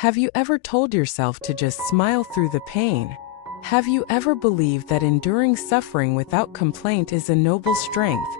Have you ever told yourself to just smile through the pain? Have you ever believed that enduring suffering without complaint is a noble strength?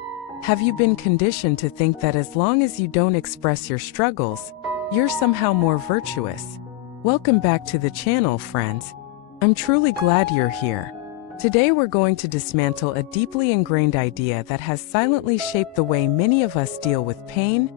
Have you been conditioned to think that as long as you don't express your struggles, you're somehow more virtuous? Welcome back to the channel, friends. I'm truly glad you're here. Today we're going to dismantle a deeply ingrained idea that has silently shaped the way many of us deal with pain,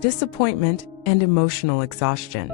disappointment, and emotional exhaustion.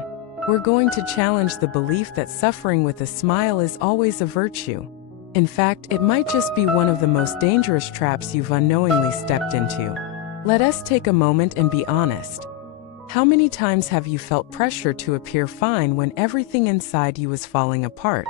We're going to challenge the belief that suffering with a smile is always a virtue. In fact, it might just be one of the most dangerous traps you've unknowingly stepped into. Let us take a moment and be honest. How many times have you felt pressure to appear fine when everything inside you was falling apart?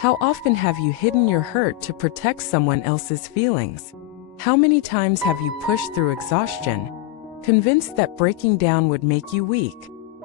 How often have you hidden your hurt to protect someone else's feelings? How many times have you pushed through exhaustion, convinced that breaking down would make you weak?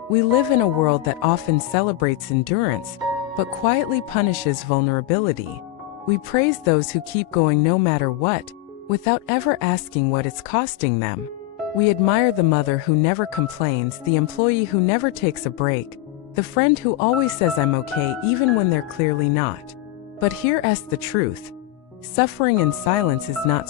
We live in a world that often celebrates endurance, but quietly punishes vulnerability. We praise those who keep going no matter what, without ever asking what it's costing them. We admire the mother who never complains, the employee who never takes a break, the friend who always says I'm okay even when they're clearly not. But here's the truth. Suffering in silence is not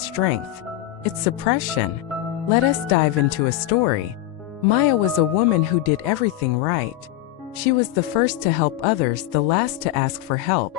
strength. It's suppression. Let us dive into a story. Maya was a woman who did everything right. She was the first to help others, the last to ask for help.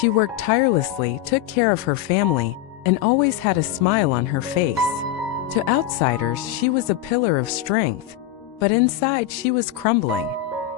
She worked tirelessly, took care of her family, and always had a smile on her face. To outsiders, she was a pillar of strength. But inside, she was crumbling.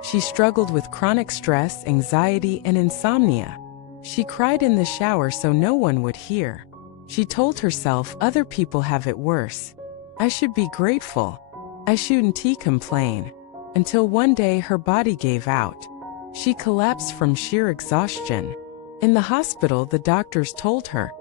She struggled with chronic stress, anxiety, and insomnia. She cried in the shower so no one would hear. She told herself, other people have it worse. I should be grateful. I shouldn't complain. Until one day her body gave out. She collapsed from sheer exhaustion. In the hospital, the doctors told her,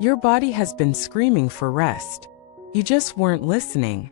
"Your body has been screaming for rest. You just weren't listening."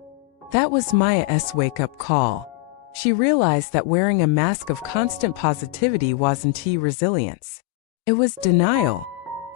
That was Maya's wake-up call. She realized that wearing a mask of constant positivity wasn't resilience. It was denial.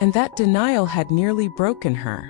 And that denial had nearly broken her.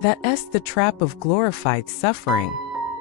That's the trap of glorified suffering.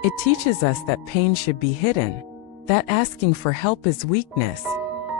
It teaches us that pain should be hidden, that asking for help is weakness,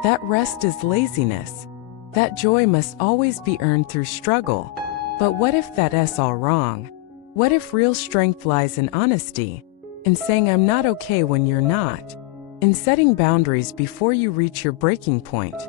that rest is laziness, that joy must always be earned through struggle. But what if that's all wrong? What if real strength lies in honesty, in saying I'm not okay when you're not, in setting boundaries before you reach your breaking point,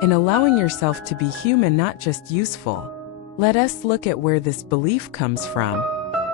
in allowing yourself to be human, not just useful? Let us look at where this belief comes from.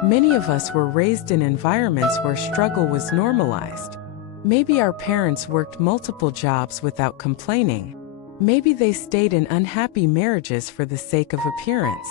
Many of us were raised in environments where struggle was normalized. Maybe our parents worked multiple jobs without complaining. Maybe they stayed in unhappy marriages for the sake of appearance.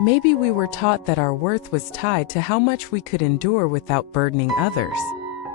Maybe we were taught that our worth was tied to how much we could endure without burdening others.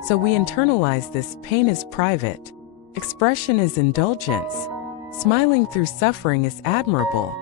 So we internalize this: pain is private. Expression is indulgence. Smiling through suffering is admirable.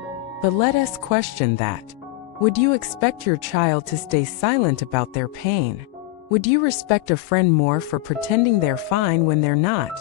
But let us question that. Would you expect your child to stay silent about their pain? Would you respect a friend more for pretending they're fine when they're not?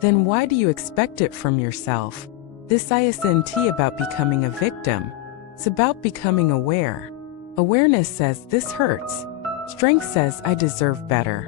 Then why do you expect it from yourself? This isn't about becoming a victim. It's about becoming aware. Awareness says this hurts. Strength says I deserve better.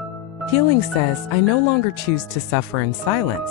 Healing says I no longer choose to suffer in silence.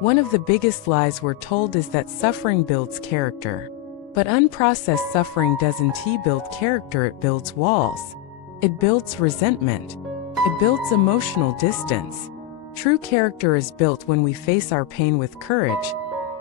One of the biggest lies we're told is that suffering builds character. But unprocessed suffering doesn't build character, it builds walls. It builds resentment. It builds emotional distance. True character is built when we face our pain with courage,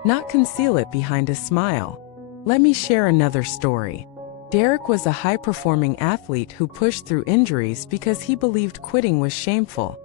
not conceal it behind a smile. Let me share another story. Derek was a high-performing athlete who pushed through injuries because he believed quitting was shameful.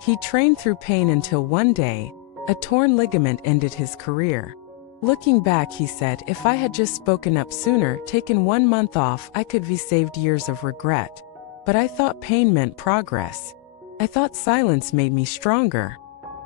He trained through pain until one day, a torn ligament ended his career. Looking back, he said, if I had just spoken up sooner, taken 1 month off, I could have saved years of regret. But I thought pain meant progress. I thought silence made me stronger.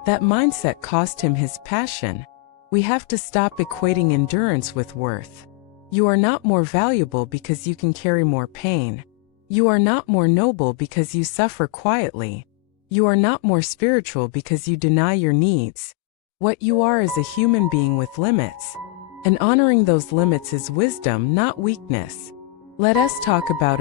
That mindset cost him his passion. We have to stop equating endurance with worth. You are not more valuable because you can carry more pain. You are not more noble because you suffer quietly. You are not more spiritual because you deny your needs. What you are is a human being with limits. And honoring those limits is wisdom, not weakness. Let us talk about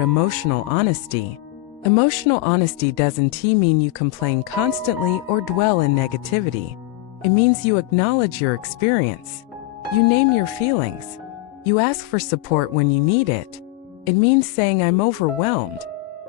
emotional honesty. Emotional honesty doesn't mean you complain constantly or dwell in negativity. It means you acknowledge your experience. You name your feelings. You ask for support when you need it. It means saying, I'm overwhelmed.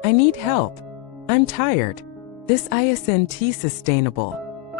I need help. I'm tired. This isn't sustainable.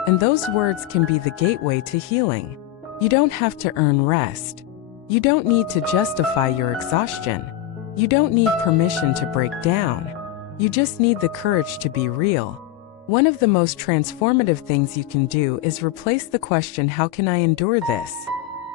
And those words can be the gateway to healing. You don't have to earn rest. You don't need to justify your exhaustion. You don't need permission to break down. You just need the courage to be real. One of the most transformative things you can do is replace the question, how can I endure this,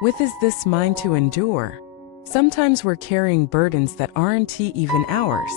with, is this mine to endure? Sometimes we're carrying burdens that aren't even ours.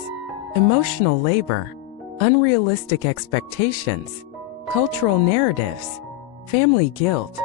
Emotional labor, unrealistic expectations, cultural narratives, family guilt.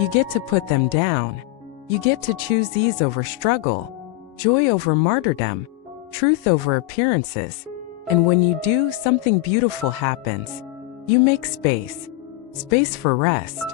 You get to put them down. You get to choose ease over struggle, joy over martyrdom, truth over appearances. And when you do, something beautiful happens. You make space. Space for rest.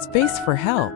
Space for help.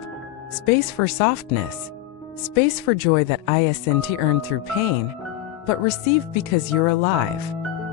Space for softness. Space for joy that isn't earned through pain, but received because you're alive.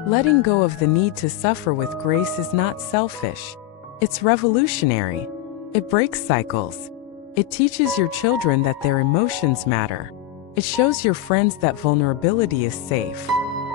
Letting go of the need to suffer with grace is not selfish. It's revolutionary. It breaks cycles. It teaches your children that their emotions matter. It shows your friends that vulnerability is safe.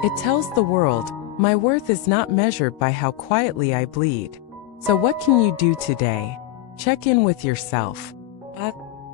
It tells the world, my worth is not measured by how quietly I bleed. So what can you do today? Check in with yourself.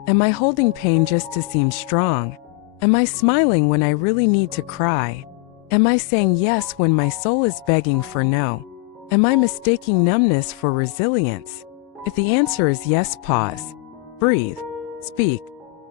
Am I holding pain just to seem strong? Am I smiling when I really need to cry? Am I saying yes when my soul is begging for no? Am I mistaking numbness for resilience? If the answer is yes, pause. Breathe. Speak.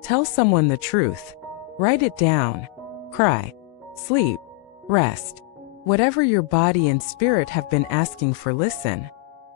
Tell someone the truth. Write it down. Cry. Sleep. Rest. Whatever your body and spirit have been asking for, listen.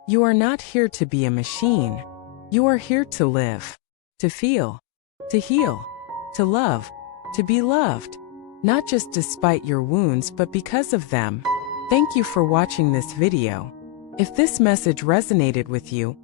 You are not here to be a machine. You are here to live. To feel, to heal, to love, to be loved, not just despite your wounds but because of them. Thank you for watching this video. If this message resonated with you,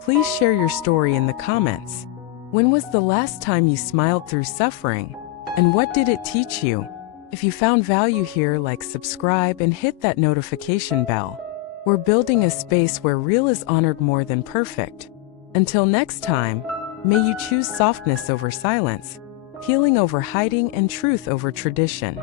please share your story in the comments. When was the last time you smiled through suffering? And what did it teach you? If you found value here, like, subscribe, and hit that notification bell. We're building a space where real is honored more than perfect. Until next time, may you choose softness over silence, healing over hiding, and truth over tradition.